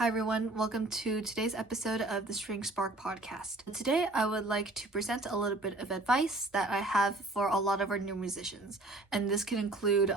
Hi everyone, welcome to today's episode of the String Spark podcast. Today I would like to present a little bit of advice that I have for a lot of our new musicians. And this can include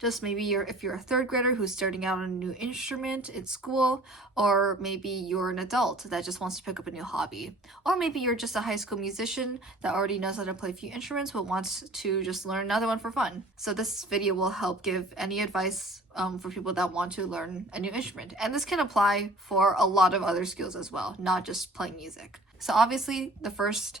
just maybe if you're a third grader who's starting out on a new instrument in school, or maybe you're an adult that just wants to pick up a new hobby. Or maybe you're just a high school musician that already knows how to play a few instruments but wants to just learn another one for fun. So this video will help give any advice for people that want to learn a new instrument. And this can apply for a lot of other skills as well, not just playing music. So obviously, the first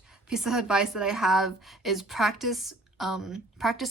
piece of advice that I have is practice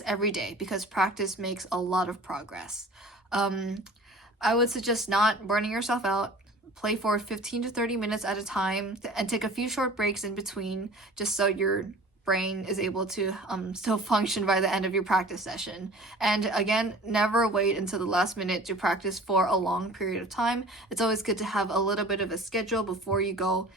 every day, because practice makes a lot of progress. I would suggest not burning yourself out. Play for 15 to 30 minutes at a time and take a few short breaks in between, just so your brain is able to still function by the end of your practice session. And again, never wait until the last minute to practice for a long period of time. It's always good to have a little bit of a schedule before you go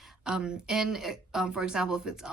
for example, if it's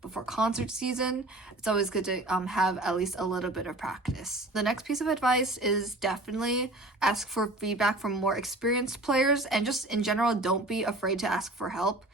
before concert season, it's always good to have at least a little bit of practice. The next piece of advice is definitely ask for feedback from more experienced players, and just in general, don't be afraid to ask for help.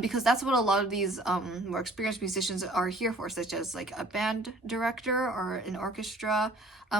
Because that's what a lot of these more experienced musicians are here for, such as like a band director or an orchestra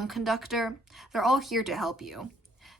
conductor. They're all here to help you.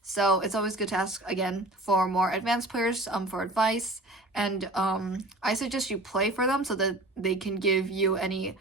So it's always good to ask, again, for more advanced players for advice. And I suggest you play for them so that they can give you any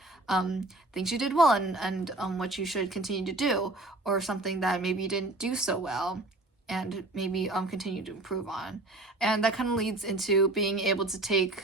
things you did well and what you should continue to do, or something that maybe you didn't do so well and maybe continue to improve on. And that kind of leads into being able to take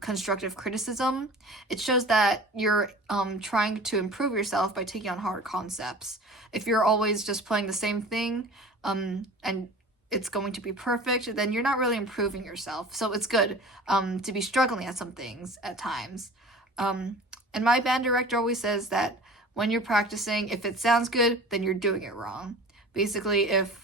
constructive criticism. It shows that you're trying to improve yourself by taking on hard concepts. If you're always just playing the same thing and it's going to be perfect, then you're not really improving yourself. So it's good to be struggling at some things at times. And my band director always says that when you're practicing, if it sounds good, then you're doing it wrong. Basically, if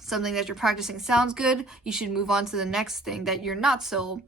something that you're practicing sounds good, you should move on to the next thing that you're not so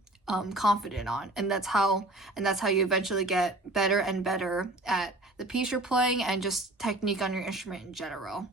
confident on. And that's how you eventually get better and better at the piece you're playing and just technique on your instrument in general.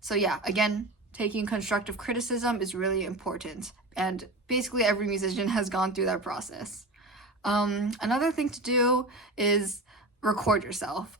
So yeah, again, taking constructive criticism is really important, and basically every musician has gone through that process. Another thing to do is record yourself.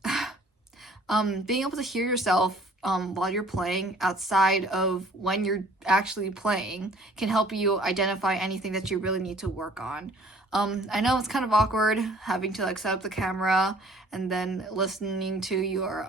Being able to hear yourself while you're playing outside of when you're actually playing can help you identify anything that you really need to work on. I know it's kind of awkward having to like set up the camera and then listening to your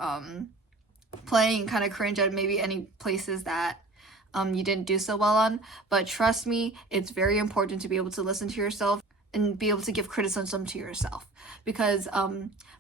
playing and kind of cringe at maybe any places that you didn't do so well on, but trust me, it's very important to be able to listen to yourself and be able to give criticism to yourself, because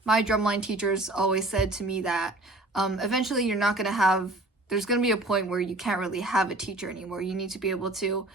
my drumline teachers always said to me that eventually there's going to be a point where you can't really have a teacher anymore. You need to be able to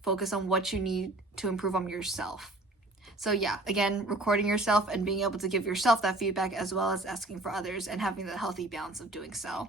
focus on what you need to improve on yourself. So yeah, again, recording yourself and being able to give yourself that feedback, as well as asking for others and having the healthy balance of doing so.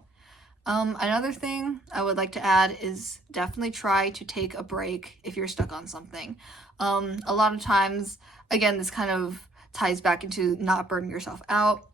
Another thing I would like to add is definitely try to take a break if you're stuck on something. A lot of times, again, this kind of ties back into not burning yourself out.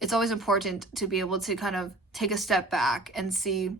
It's always important to be able to kind of take a step back and see,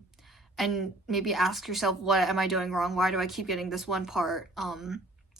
and maybe ask yourself, what am I doing wrong? Why do I keep getting this one part?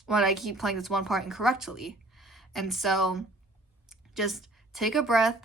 Why do I keep playing this one part incorrectly? And so just take a breath,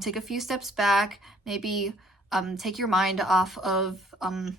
take a few steps back, maybe take your mind off of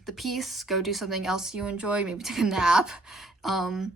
the piece, go do something else you enjoy, maybe take a nap. And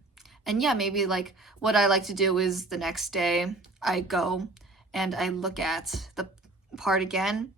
yeah, maybe like what I like to do is the next day I go and I look at the part again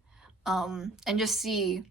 and just see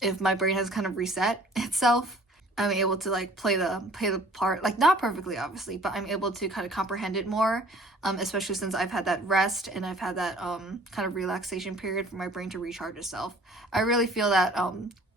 if my brain has kind of reset itself. I'm able to like play the part, like not perfectly obviously, but I'm able to kind of comprehend it more, especially since I've had that rest and I've had that kind of relaxation period for my brain to recharge itself. I really feel that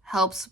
helps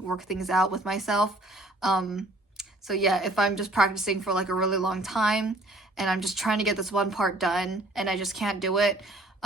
work things out with myself. So yeah, if I'm just practicing for like a really long time and I'm just trying to get this one part done and I just can't do it,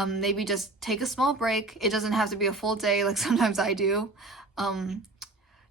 maybe just take a small break. It doesn't have to be a full day like sometimes I do.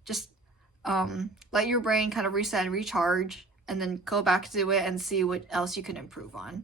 Just let your brain kind of reset and recharge, and then go back to it and see what else you can improve on.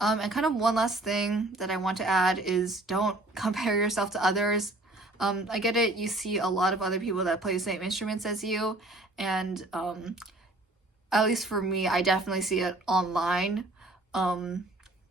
And kind of one last thing that I want to add is don't compare yourself to others. I get it, you see a lot of other people that play the same instruments as you, and at least for me, I definitely see it online,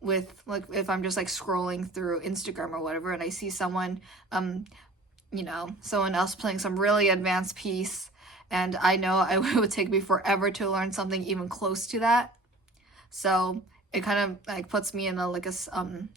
with like if I'm just like scrolling through Instagram or whatever, and I see someone, someone else playing some really advanced piece, and I know it would take me forever to learn something even close to that. So it kind of like puts me in a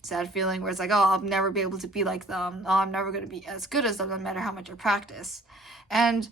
sad feeling where it's like, oh, I'll never be able to be like them. Oh, I'm never gonna be as good as them, no matter how much I practice. And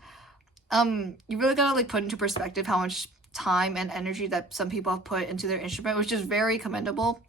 you really gotta like put into perspective how much time and energy that some people have put into their instrument, which is very commendable,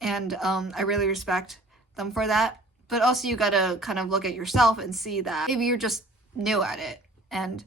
and I really respect them for that. But also you gotta kind of look at yourself and see that maybe you're just new at it, and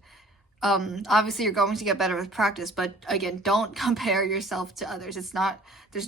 obviously you're going to get better with practice, but again, don't compare yourself to others. There's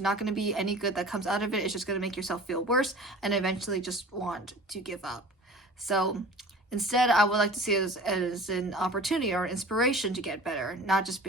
not going to be any good that comes out of it. It's just going to make yourself feel worse and eventually just want to give up. So instead, I would like to see it as an opportunity or inspiration to get better, not just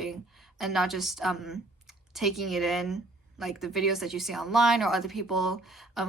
taking it in, like the videos that you see online or other people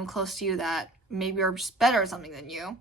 close to you that maybe are just better at something than you,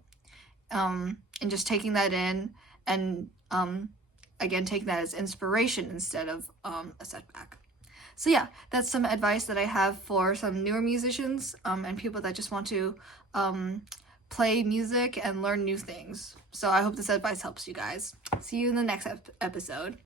and just taking that in, and again, taking that as inspiration instead of a setback. So yeah, that's some advice that I have for some newer musicians, and people that just want to play music and learn new things. So I hope this advice helps you guys. See you in the next episode.